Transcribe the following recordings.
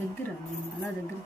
దగ్గర అలా దగ్గర.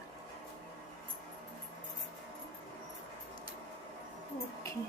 ఓకే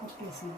కప్పేసి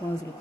పాజులు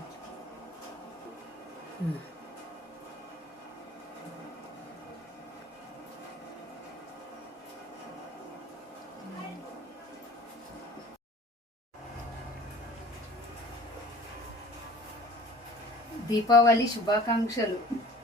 దీపావళి శుభాకాంక్షలు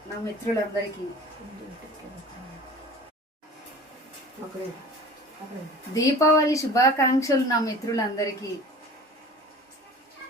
నా మిత్రులందరికీ. దీపావళి శుభాకాంక్షలు నా మిత్రులందరికీ.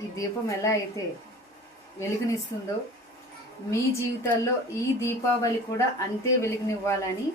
ఈ దీపం ఎలా అయితే వెలుగునిస్తుందో మీ జీవితాల్లో ఈ దీపావళి కూడా అంతే వెలుగునివ్వాలని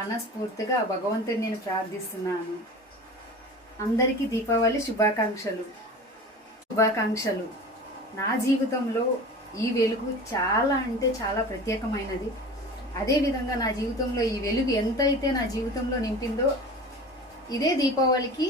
మనస్ఫూర్తిగా భగవంతుని నేను ప్రార్థిస్తున్నాను. అందరికీ దీపావళి శుభాకాంక్షలు. నా జీవితంలో ఈ వెలుగు చాలా అంటే చాలా ప్రత్యేకమైనది. అదేవిధంగా నా జీవితంలో ఈ వెలుగు ఎంతైతే నా జీవితంలో నింపిందో ఇదే దీపావళికి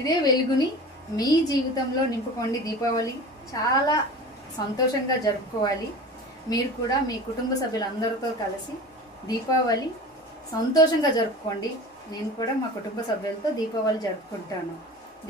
ఇదే వెలుగుని మీ జీవితంలో నింపుకోండి. దీపావళి చాలా సంతోషంగా జరుపుకోవాలి. మీరు కూడా మీ కుటుంబ సభ్యులందరితో కలిసి దీపావళి సంతోషంగా జరుపుకోండి. నేను కూడా మా కుటుంబ సభ్యులతో దీపావళి జరుపుకుంటాను.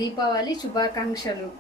దీపావళి శుభాకాంక్షలు.